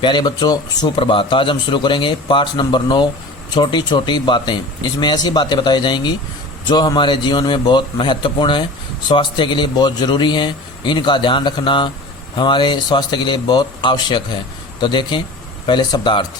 प्यारे बच्चों, सुप्रभात। आज हम शुरू करेंगे पाठ नंबर 9, छोटी छोटी बातें। इसमें ऐसी बातें बताई जाएंगी जो हमारे जीवन में बहुत महत्वपूर्ण है, स्वास्थ्य के लिए बहुत जरूरी है। इनका ध्यान रखना हमारे स्वास्थ्य के लिए बहुत आवश्यक है। तो देखें, पहले शब्दार्थ।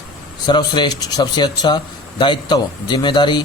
सर्वश्रेष्ठ, सबसे अच्छा। दायित्व, जिम्मेदारी।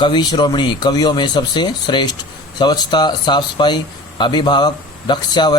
कवि शिरोमणि, कवियों में सबसे श्रेष्ठ। स्वच्छता, साफ सफाई। अभिभावक, रक्षा व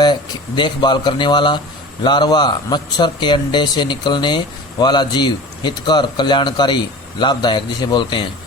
देखभाल करने वाला। लार्वा, मच्छर के अंडे से निकलने वाला जीव। हितकर, कल्याणकारी, लाभदायक जिसे बोलते हैं।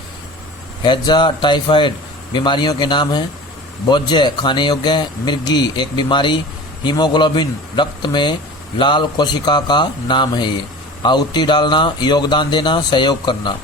हैजा, टाइफाइड, बीमारियों के नाम हैं। भोज्य, खाने योग्य। मृगी, एक बीमारी। हीमोग्लोबिन, रक्त में लाल कोशिका का नाम है ये। आहुति डालना, योगदान देना, सहयोग करना।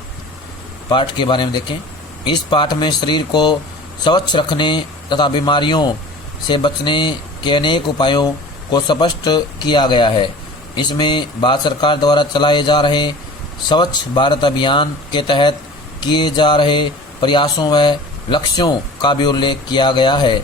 पाठ के बारे में देखें। इस पाठ में शरीर को स्वच्छ रखने तथा बीमारियों से बचने के अनेक उपायों को स्पष्ट किया गया है। इसमें भारत सरकार द्वारा चलाए जा रहे स्वच्छ भारत अभियान के तहत किए जा रहे प्रयासों व लक्ष्यों का भी उल्लेख किया गया है।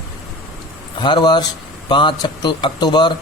हर वर्ष 5 अक्टूबर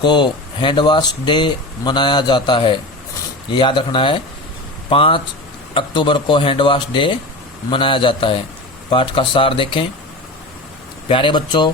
को हैंडवॉश डे मनाया जाता है। ये याद रखना है, 5 अक्टूबर को हैंडवॉश डे मनाया जाता है। पाठ का सार देखें। प्यारे बच्चों,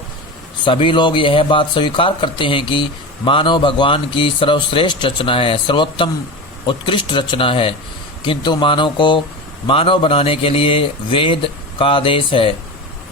सभी लोग यह बात स्वीकार करते हैं कि मानव भगवान की सर्वश्रेष्ठ रचना है, सर्वोत्तम उत्कृष्ट रचना है। किंतु मानव को मानव बनाने के लिए वेद का आदेश है,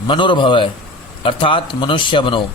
मनुर्भव, अर्थात मनुष्य बनो।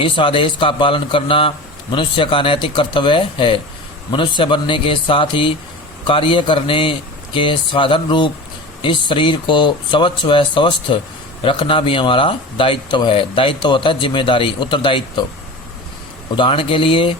इस आदेश का पालन करना मनुष्य का नैतिक कर्तव्य है। मनुष्य बनने के साथ ही कार्य करने के साधन रूप इस शरीर को स्वच्छ व स्वस्थ रखना भी हमारा दायित्व है। दायित्व होता है जिम्मेदारी, उत्तरदायित्व। उदाहरण के लिए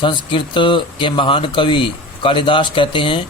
संस्कृत के महान कवि कालिदास कहते हैं,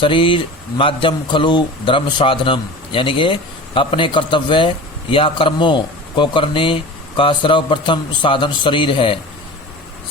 शरीर माध्यम खलु धर्म साधनम, यानी कि अपने कर्तव्य या कर्मों को करने का सर्वप्रथम साधन शरीर है।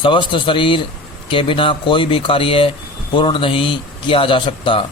स्वस्थ शरीर के बिना कोई भी कार्य पूर्ण नहीं किया जा सकता।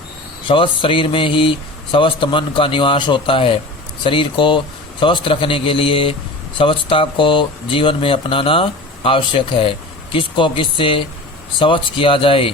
स्वस्थ शरीर में ही स्वस्थ मन का निवास होता है। शरीर को स्वस्थ रखने के लिए स्वच्छता को जीवन में अपनाना आवश्यक है। किसको किससे स्वच्छ किया जाए,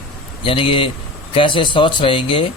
यानी कि कैसे स्वच्छ रहेंगे,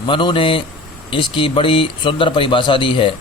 मनु ने इसकी बड़ी सुंदर परिभाषा दी है।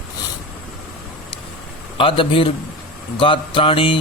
अदभिर्गात्राणि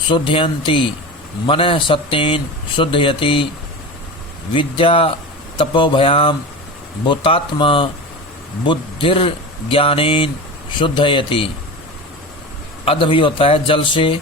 शुद्धयन्ति, मनः सत्येन शुद्धयति, विद्या तपोभयाम भूतात्मा बुद्धिर्ज्ञानेन शुद्धयति। अध भी होता है जल से,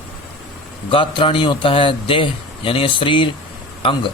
गात्राणी होता है देह यानी शरीर, अंग।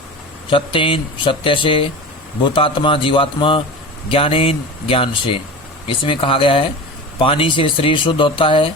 सत्येन, सत्य से। भूतात्मा, जीवात्मा। ज्ञानेन, ज्ञान से। इसमें कहा गया है पानी से शरीर शुद्ध होता है,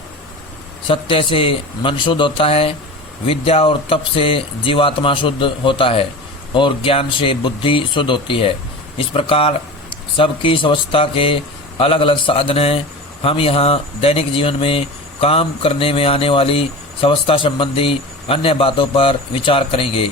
सत्य से मन शुद्ध होता है, विद्या और तप से जीवात्मा शुद्ध होता है और ज्ञान से बुद्धि शुद्ध होती है। इस प्रकार सबकी स्वच्छता के अलग अलग साधन हैं। हम यहाँ दैनिक जीवन में काम करने में आने वाली स्वच्छता संबंधी अन्य बातों पर विचार करेंगे।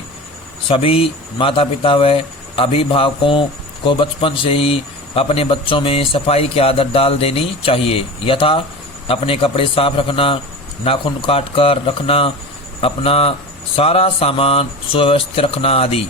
सभी माता पिता व अभिभावकों को बचपन से ही अपने बच्चों में सफाई की आदत डाल देनी चाहिए, यथा अपने कपड़े साफ रखना, नाखून काट कर रखना, अपना सारा सामान सुव्यवस्थित रखना आदि।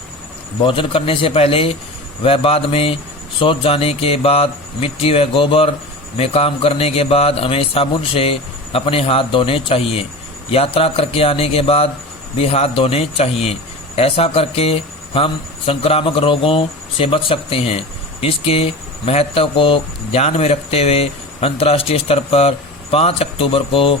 भोजन करने से पहले व बाद में, सोच जाने के बाद, मिट्टी व गोबर में काम करने के बाद हमें साबुन से अपने हाथ धोने चाहिए। यात्रा करके आने के बाद भी हाथ धोने चाहिए। ऐसा करके हम संक्रामक रोगों से बच सकते हैं। इसके महत्व को ध्यान में रखते हुए अंतर्राष्ट्रीय स्तर पर 5 अक्टूबर को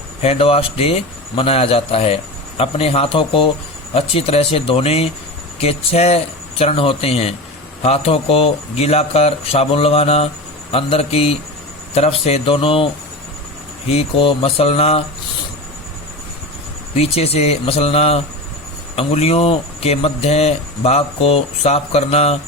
हैंडवॉश डे मनाया जाता है। अपने हाथों को अच्छी तरह से धोने के 6 चरण होते हैं। हाथों को गीला कर साबुन लगाना, अंदर की तरफ से दोनों ही को मसलना, पीछे से मसलना, अंगुलियों के मध्य भाग को साफ करना,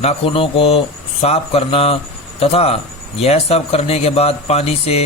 नाखूनों को साफ करना तथा यह सब करने के बाद पानी से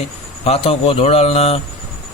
हाथों को धो डालना।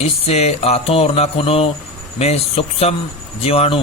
इससे हाथों और नाखूनों में सूक्ष्म जीवाणु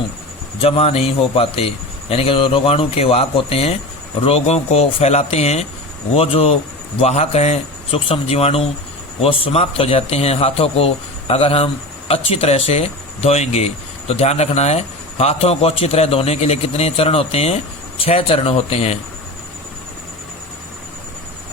जमा नहीं हो पाते, यानी कि जो रोगाणु के वाहक होते हैं, रोगों को फैलाते हैं, वो जो वाहक हैं सूक्ष्म जीवाणु, वो समाप्त हो जाते हैं हाथों को अगर हम अच्छी तरह से धोएंगे। तो ध्यान रखना है, हाथों को अच्छी तरह धोने के लिए कितने चरण होते हैं? 6 चरण होते हैं।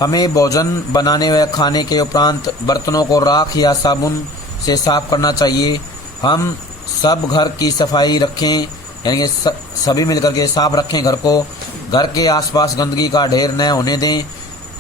हमें भोजन बनाने व खाने के उपरांत बर्तनों को राख या साबुन से साफ करना चाहिए। हम सब घर की सफाई रखें, यानी कि सभी मिलकर के साफ रखें घर को। घर के आसपास गंदगी का ढेर न होने दें।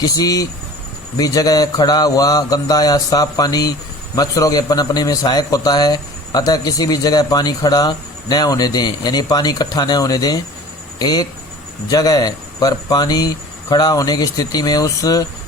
किसी भी जगह खड़ा हुआ गंदा या साफ पानी मच्छरों के पनपने में सहायक होता है, अतः किसी भी जगह पानी खड़ा न होने दें, यानी पानी इकट्ठा न होने दें। एक जगह पर पानी खड़ा होने की स्थिति में उस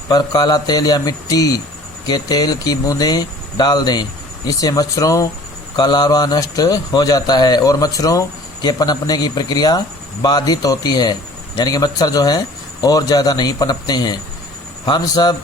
पर काला तेल या मिट्टी के तेल की बूंदें डाल दें। इससे मच्छरों का लार्वा नष्ट हो जाता है और मच्छरों के पनपने की प्रक्रिया बाधित होती है, यानी कि मच्छर जो है और ज़्यादा नहीं पनपते हैं। हम सब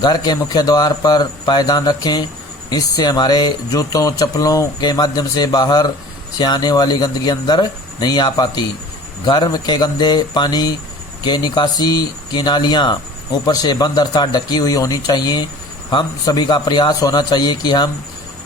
घर के मुख्य द्वार पर पायदान रखें, इससे हमारे जूतों चप्पलों के माध्यम से बाहर से आने वाली गंदगी अंदर नहीं आ पाती। घर के गंदे पानी के निकासी की नालियां ऊपर से बंद अर्थात ढकी हुई होनी चाहिए। हम सभी का प्रयास होना चाहिए कि हम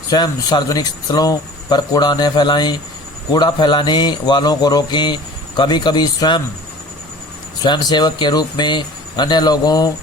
स्वयं सार्वजनिक स्थलों पर कूड़ा न फैलाएं, कूड़ा फैलाने वालों को रोकें। कभी कभी स्वयं सेवक के रूप में अन्य लोगों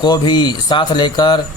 को भी साथ लेकर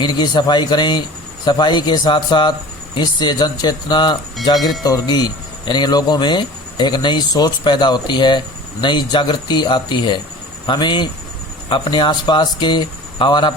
इनकी सफाई करें। सफाई के साथ साथ इससे जन चेतना जागृत होगी, यानी कि लोगों में एक नई सोच पैदा होती है, नई जागृति आती है। हमें अपने आसपास के आवारा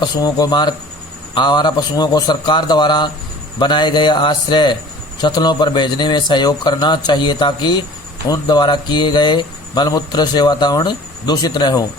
पशुओं को सरकार द्वारा बनाए गए आश्रय स्थलों पर भेजने में सहयोग करना चाहिए, ताकि उन द्वारा किए गए मलमूत्र से वातावरण दूषित न हो,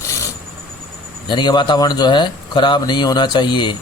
यानी कि वातावरण जो है खराब नहीं होना चाहिए।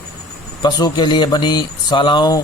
पशु के लिए बनी शालाओं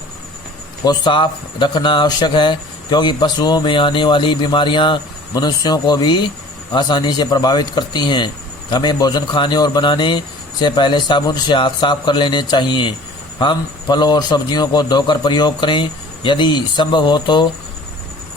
को साफ रखना आवश्यक है, क्योंकि पशुओं में आने वाली बीमारियां मनुष्यों को भी आसानी से प्रभावित करती हैं। हमें भोजन खाने और बनाने से पहले साबुन से हाथ साफ कर लेने चाहिए। हम फलों और सब्जियों को धोकर प्रयोग करें। यदि संभव हो तो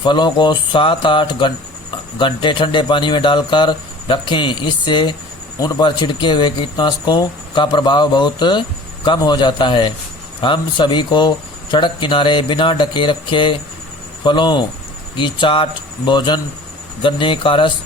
फलों को 7-8 घंटे ठंडे पानी में डालकर रखें, इससे उन पर छिड़के हुए कीटनाशकों का प्रभाव बहुत कम हो जाता है। हम सभी को सड़क किनारे बिना ढके रखे फलों की चाट, भोजन, गन्ने का रस,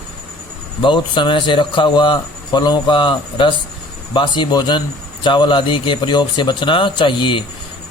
बहुत समय से रखा हुआ फलों का रस, बासी भोजन, चावल आदि के प्रयोग से बचना चाहिए।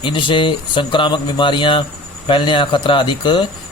इनसे संक्रामक बीमारियां फैलने का खतरा अधिक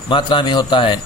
मात्रा में होता है।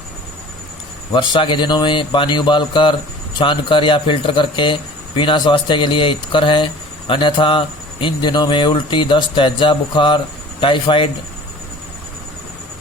वर्षा के दिनों में पानी उबालकर, छानकर या फिल्टर करके पीना स्वास्थ्य के लिए हितकर है, अन्यथा इन दिनों में उल्टी, दस्त, हैजा बुखार,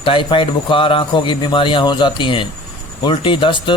टाइफाइड बुखार, आंखों की बीमारियां हो जाती हैं। उल्टी दस्त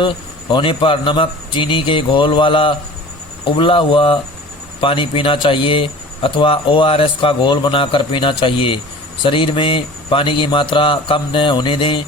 होने पर नमक चीनी के घोल वाला उबला हुआ पानी पीना चाहिए अथवा ORS का घोल बनाकर पीना चाहिए। शरीर में पानी की मात्रा कम न होने दें।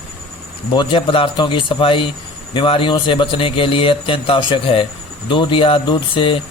भोज्य पदार्थों की सफाई बीमारियों से बचने के लिए अत्यंत आवश्यक है। दूध या दूध से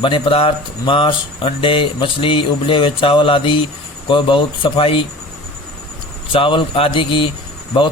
बने पदार्थ, मांस, अंडे, मछली, उबले हुए चावल आदि को बहुत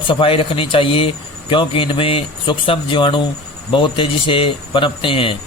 सफाई रखनी चाहिए, क्योंकि इनमें सूक्ष्म जीवाणु बहुत तेजी से पनपते हैं।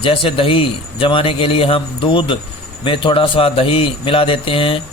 जैसे दही जमाने के लिए हम दूध में थोड़ा सा दही मिला देते हैं,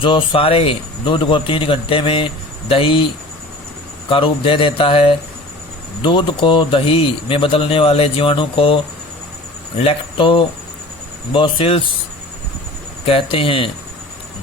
जो सारे दूध को 3 घंटे में दही का रूप दे देता है। दूध को दही में बदलने वाले जीवाणु को लैक्टोबैसिलस कहते हैं।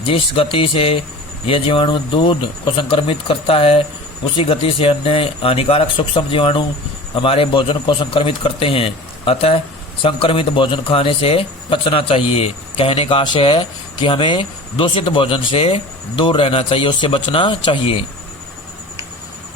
जिस गति से यह जीवाणु दूध को संक्रमित करता है, उसी गति से अन्य हानिकारक सूक्ष्म जीवाणु हमारे भोजन को संक्रमित करते हैं। अतः संक्रमित भोजन खाने से बचना चाहिए। कहने का आशय है कि हमें दूषित भोजन से दूर रहना चाहिए, उससे बचना चाहिए।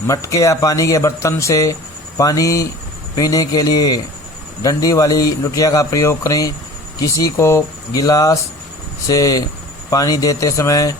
मटके या पानी के बर्तन से पानी पीने के लिए डंडी वाली लुटिया का प्रयोग करें। किसी को गिलास से पानी देते समय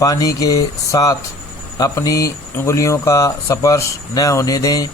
पानी के साथ अपनी उंगलियों का स्पर्श न होने दें।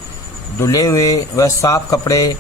धुले हुए व साफ कपड़े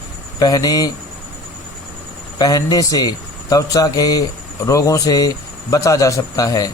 पहनने से त्वचा के रोगों से बचा जा सकता है।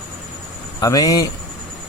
हमें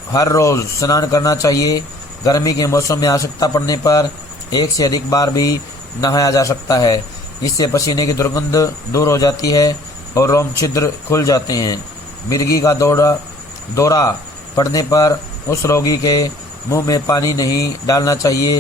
हर रोज स्नान करना चाहिए। गर्मी के मौसम में आवश्यकता पड़ने पर 1 से अधिक बार भी नहाया जा सकता है। इससे पसीने की दुर्गंध दूर हो जाती है और रोम छिद्र खुल जाते हैं। मिर्गी का दौरा पड़ने पर उस रोगी के मुंह में पानी नहीं डालना चाहिए,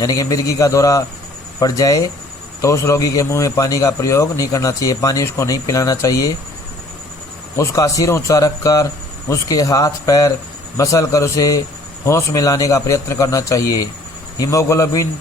यानी कि मिर्गी का दौरा पड़ जाए तो उस रोगी के मुंह में पानी का प्रयोग नहीं करना चाहिए, पानी उसको नहीं पिलाना चाहिए। उसका सिर ऊंचा रखकर उसके हाथ पैर मसल कर उसे होश में लाने का प्रयत्न करना चाहिए। हीमोग्लोबिन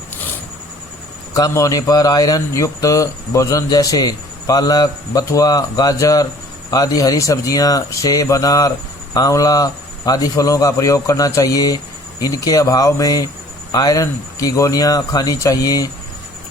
कम होने पर आयरन युक्त भोजन जैसे पालक, बथुआ, गाजर आदि हरी सब्जियां, सेब, अनार, आंवला आदि फलों का प्रयोग करना चाहिए। इनके अभाव में आयरन की गोलियां खानी चाहिए।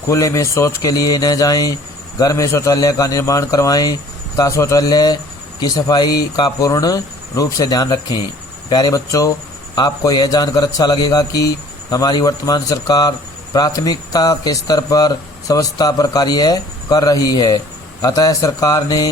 खुले में शौच के लिए न जाएं, घर में शौचालय का निर्माण करवाएं तथा शौचालय की सफाई का पूर्ण रूप से ध्यान रखें। प्यारे बच्चों, आपको यह जानकर अच्छा लगेगा कि हमारी वर्तमान सरकार प्राथमिकता के स्तर पर स्वच्छता पर कार्य कर रही है। अतः सरकार ने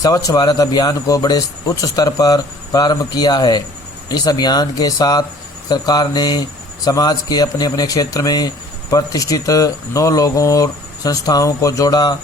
स्वच्छ भारत अभियान को बड़े उच्च स्तर पर प्रारंभ किया है। इस अभियान के साथ सरकार ने समाज के अपने अपने क्षेत्र में प्रतिष्ठित 9 लोगों और संस्थाओं को जोड़ा।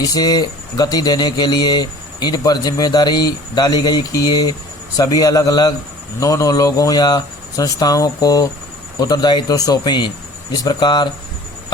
इसे गति देने के लिए इन पर जिम्मेदारी डाली गई कि ये सभी अलग अलग 9 लोगों या संस्थाओं को उत्तरदायित्व सौंपें। इस प्रकार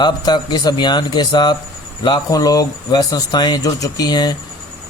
अब तक इस अभियान के साथ लाखों लोग व संस्थाएं जुड़ चुकी हैं।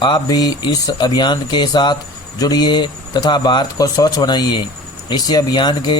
आप भी इस अभियान के साथ जुड़िए तथा भारत को स्वच्छ बनाइए। इसी अभियान के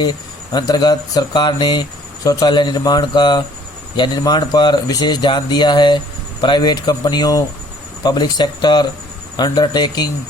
अंतर्गत सरकार ने शौचालय निर्माण पर विशेष ध्यान दिया है। प्राइवेट कंपनियों, पब्लिक सेक्टर अंडरटेकिंग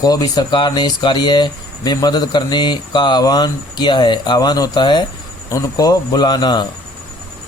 को भी सरकार ने इस कार्य में मदद करने का आह्वान किया है। आह्वान होता है उनको बुलाना,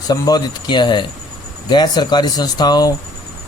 संबोधित किया है। गैर सरकारी संस्थाओं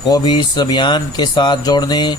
को भी इस अभियान के साथ जोड़ने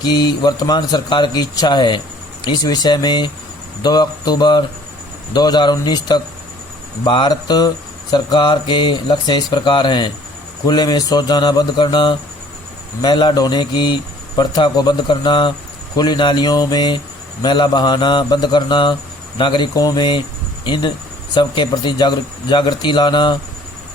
की वर्तमान सरकार की इच्छा है। इस विषय में 2 अक्टूबर 2019 तक भारत सरकार के लक्ष्य इस प्रकार हैं: खुले में शौच जाना बंद करना, मैला ढोने की प्रथा को बंद करना, खुली नालियों में मैला बहाना बंद करना, नागरिकों में इन सब के प्रति जागृति लाना,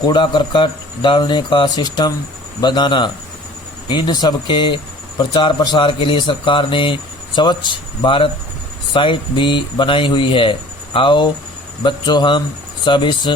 कूड़ा करकट डालने का सिस्टम बनाना। इन सब के प्रचार प्रसार के लिए सरकार ने स्वच्छ भारत साइट भी बनाई हुई है। आओ बच्चों, हम सब इस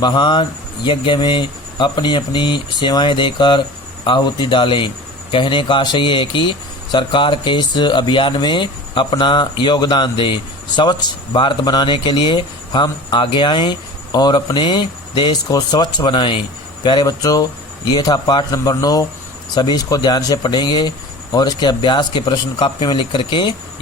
महान यज्ञ में अपनी अपनी सेवाएं देकर आहुति डालें। कहने का आशय ये है कि सरकार के इस अभियान में अपना योगदान दें। स्वच्छ भारत बनाने के लिए हम आगे आएं और अपने देश को स्वच्छ बनाएं। प्यारे बच्चों, ये था पाठ नंबर 9। सभी इसको ध्यान से पढ़ेंगे और इसके अभ्यास के प्रश्न कापी में लिख करके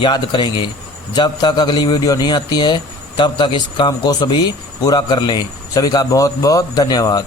याद करेंगे। जब तक अगली वीडियो नहीं आती है तब तक इस काम को सभी पूरा कर लें। सभी का बहुत बहुत धन्यवाद।